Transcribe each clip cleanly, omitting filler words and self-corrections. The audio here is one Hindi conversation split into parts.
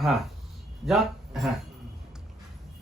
हाँ जा, हाँ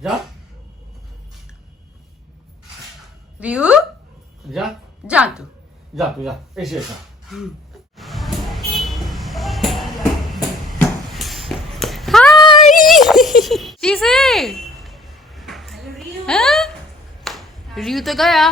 जा, रियू जा, जा तू जा तू जा, ऐसे ऐसा। हाय चीज़े हाँ रियू तो गया।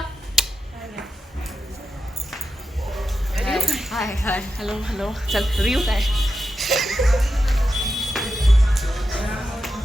हाय हाय हेलो हेलो चल रियू का है।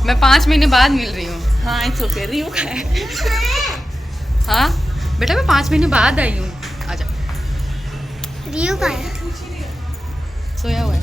मैं 5 महीने बाद मिल रही हूँ। हाँ इट्स ओके रियू का है। हाँ बेटा मैं 5 महीने बाद आई हूँ। आजा रियू का है। सोया हुआ है।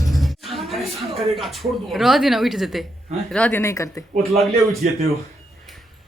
परेशान करेगा, छोड़ दो। रह दे ना उठ जेते, रह दे नहीं करते। वो तो लगले उठ जेते हो,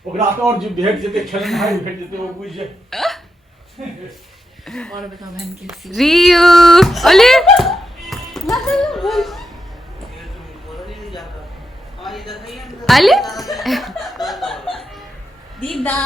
ओकरा तो और जो भेट जेते खेलन है भेट जेते वो बुझ जे। और बता बहन कैसी रियू ओले आले दीदा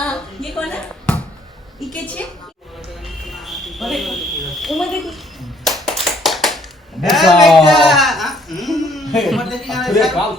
ये कौन है? ये के छे? अरे उमर देखो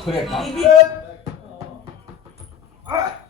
खुरे काल।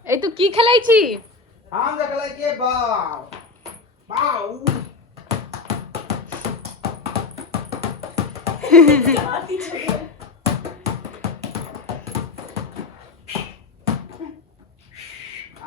ए तू की खेलाई छी? हम देखले के बाव बाव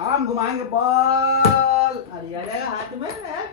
हम घुमाएंगे बॉल। अरे आ जाएगा हाथ में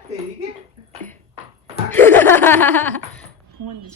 तेरी के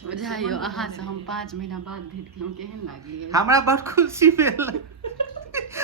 बुझाइयो अहाँ से हम 5 महीना बाद भेंट केलहुँ, केहन लागलै? हमरा बहुत खुशी भेल।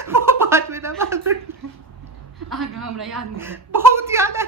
वो 5 महीना बाद अहाँके हमरा याद नहीं है? बहुत याद है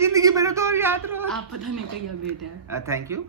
जिंदगी में तो याद रहा। आप पता नहीं कहिया भेंट है। थैंक यू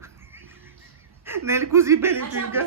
नहीं खुशी भेली तुमके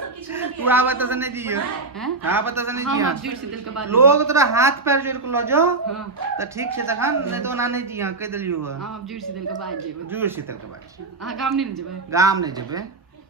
तू आवत से नहीं जियो हैं? हां पता से नहीं हम जियो आप जुड़ से दिल के बाद लोग तोरा हाथ पैर जोड़ के लो जाओ हां त ठीक से तखन नहीं तो ना नहीं जियो कह देलियो हम आप जुड़ से दिल के बाद जेबै। जुड़ शीतल के बाद अहाँ गाम नहीं जेबै? गाम नहीं जेबे।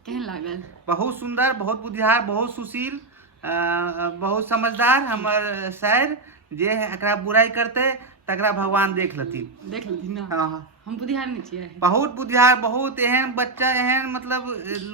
केहन लागल? बहुत सुंदर, बहुत बुद्धियार, बहुत सुशील, बहुत समझदार हमर शायर जे एकरा बुराई करते तकरा भगवान देख लेथिन। देख लेथिन ना। हां हम बुद्धियार नहीं छियै? बहुत बुद्धियार, बहुत एहन बच्चा एहन मतलब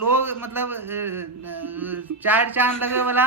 लोग मतलब 4 चांद लगे वाला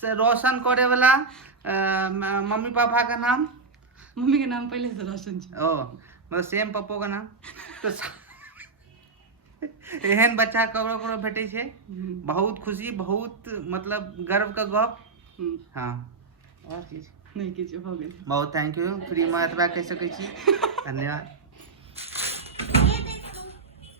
से रोशन करे वाला मम्मी पापा का नाम मम्मी के नाम पहले से रोशन छै। ओ मतलब सेम पप्पो का नाम तो एहन बच्चा ककरो ककरो भेटै छै। बहुत खुशी, बहुत मतलब गर्व का गप। हाँ और चीज नहीं किछु हो गेल। बहुत थैंक यू। फ्री में एतबा कह सकै छी। धन्यवाद।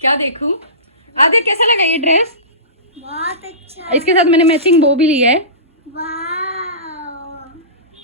क्या देखूं? आप देख कैसा लगा ये ड्रेस? बहुत अच्छा। इसके साथ मैंने मैचिंग बो भी ली है। वाव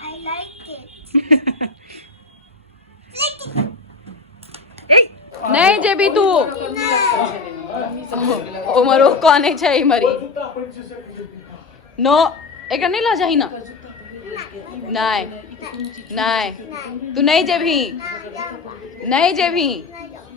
आई लाइक इट। नहीं जेबी तू उमरो कोने छै मरी नो एकरा नहीं ला जाही ना। नहीं नहीं तू नहीं जेबी, नहीं जेबी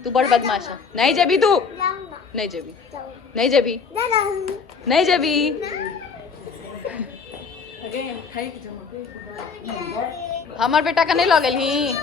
तू बड़ बदमाश है। नहीं जेबी तू, नहीं जेबी, नहीं जेबी, नहीं जेबी। हमार बेटा का नहीं लगल ही।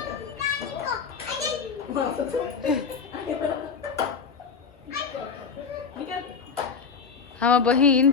हमर बहिन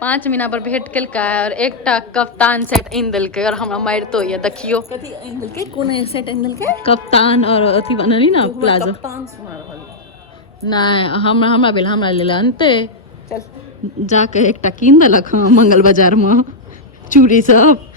5 महीना पर भेंट केलकै और एकटा कप्तान सेट इन देलकै और हमरा मारितो ये देखियो। कथी एंगल के कोन सेट एंगल के कप्तान और अथी बनली ना प्लाजो। कप्तान सुना रहल नहीं हमरा भेल हमरा लेल अनते चल जाके एकटा कीन देलक हाँ मंगल बाजार में चूड़ी सब।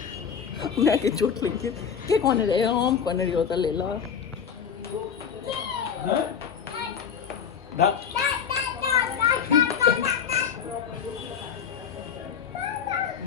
हमरा के चोट लग गेल के कोन रे हम कोन रे होता ले ला।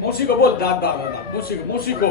मौसी को बोल, दादा दादा मौसी को, मौसी को,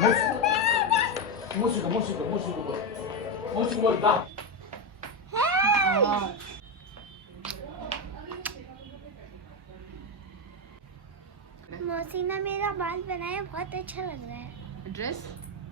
मौसी को, मौसी को, मौसी को बोल, मौसी को बोल दादा। मौसी ने मेरा बाल बनाया, बहुत अच्छा लग रहा है। ड्रेस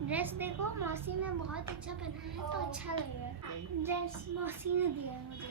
ड्रेस देखो मौसी ने बहुत अच्छा पहना है तो अच्छा लग रहा है। ड्रेस मौसी ने दिया है मुझे।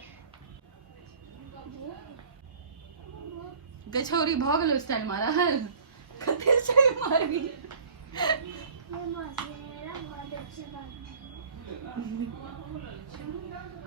गछौरी भ गेलो स्टाइल मारा है। कते स्टाइल मारबी? ये मौसी ने मेरा बहुत अच्छा बाल बनाया।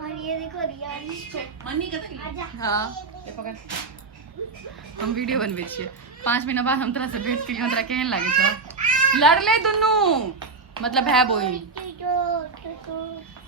और ये देखो रिया मन्नी का आजा। हाँ ये पकड़ हम वीडियो बनबै छियै 5 महीना बाद हम तोरा से भेंट केलियो तोरा केहन लागे छौ लड़ले दुनू मतलब भाई बहिन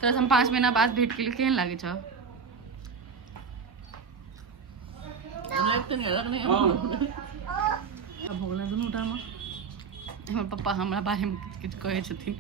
तोरा से हम 5 महीना बाद भेंट केलियो केहन लागे छौ अब हो गेलै दुनू टाइम हमर पप्पा हमरा बारे में किछु कहै छथिन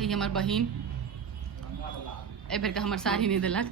ई हमर बहिन ए बेर के हमर साड़ी नहीं देलक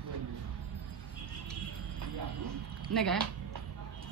नहीं गए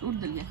टूट दिलिए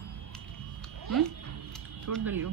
टूट दिलियो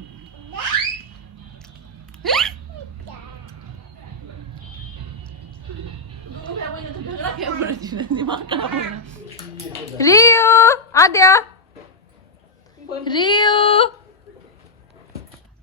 रियू आद्या रियू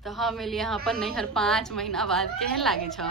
तो हम एलिए यहाँ पर नैहर 5 महीना बाद केहन लागे छौ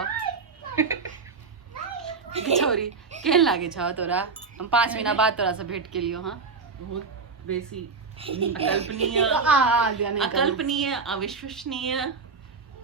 छोरी केहन लागे छौ तोरा हम 5 महीना बाद तोरा से भेंट केलियो हाँ बहुत बेसी अकल्पनीय अकल्पनीय अविश्वसनीय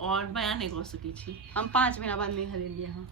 और बयान नहीं कह सकै छी हम 5 महीना बाद नैहर एलिए हाँ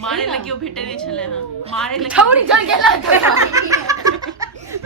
मारे लगियो भेटे नहीं छले हां मारे लगियो छोरी चल गेला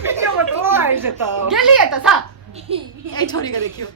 वीडियो में तो आइ जेता गेलिए त सा ए छोरी के देखियो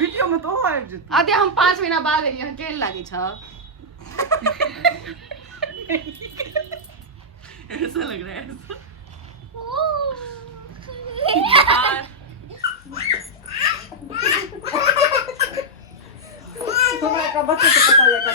वीडियो में तो आइ जेता आदि हम 5 महीना बाद एलिए केहन लागे छ ऐसा लग रहा है हमरा का बच्चे को पता है का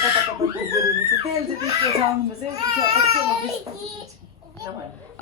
तेल से पीछे जाऊं से बच्चे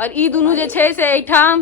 और ई दुनू जे छै से एठाम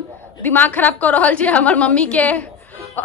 दिमाग खराब कर रहल छै हमर मम्मी के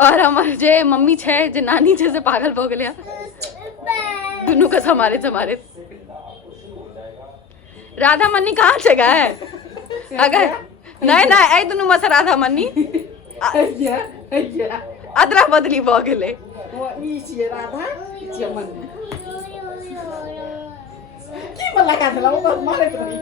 और हमर जे मम्मी छै जे नानी छै से पागल भ गेलै दुनू के समारे राधा मन्नी कहाँ छै गए अगर नहीं नहीं ए दुनू में से राधा मन्नी अदला बदली भ गेलै वो ई छियै राधा ई छियै मन्नी की मन लगा देला वो बस मारे रही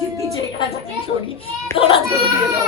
जितनी चेकड़ा चक्की छोड़ी थोड़ा छोड़ दिया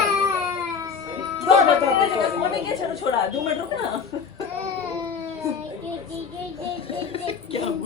मोने के छोड़ा 2 मिनट रुक ना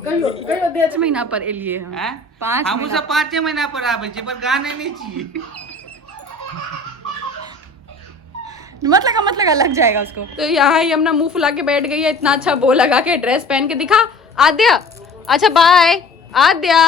कहियो दे 5 महीना पर एलिए हम हैं 5 हम महीना सब 5 महीना पर आबै छै पर गाने नहीं छी मतलब लग जाएगा उसको तो यहाँ ही अपना मुंह फुला के बैठ गई है इतना अच्छा बो लगा के ड्रेस पहन के दिखा आद्या अच्छा बाय आद्या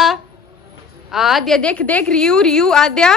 आद्या देख देख रियू आद्या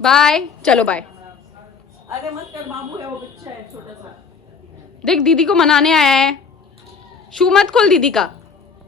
बाय चलो बाय अरे मत कर बाबू है वो बच्चा है छोटा सा देख दीदी को मनाने आया है शू मत खोल दीदी का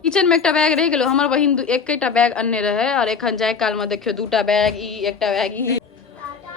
किचन में एकटा बैग रह गेलो हमर बहिन एकटा बैग अन्ने रहे और एखन जाय काल में देखियो 2टा बैग ई एकटा बैग ई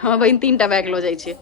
हमर बहिन 3टा बैग लो जाय छे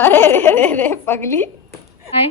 अरे रे रे रे पगली bye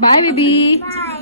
bye baby bye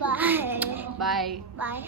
bye bye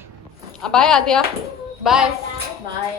bye Aadya bye bye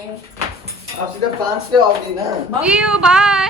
आप सीधा फ्रांस से आओगी ना यू बाय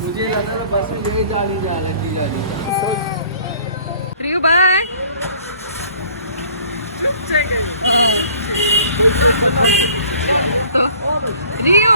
मुझे लगा ना बस में ले जानी जा लगी जानी रियू बाय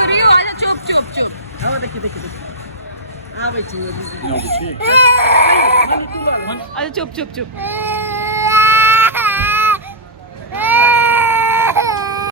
रियू आजा चुप अब देखिए आबै छी अरे चुप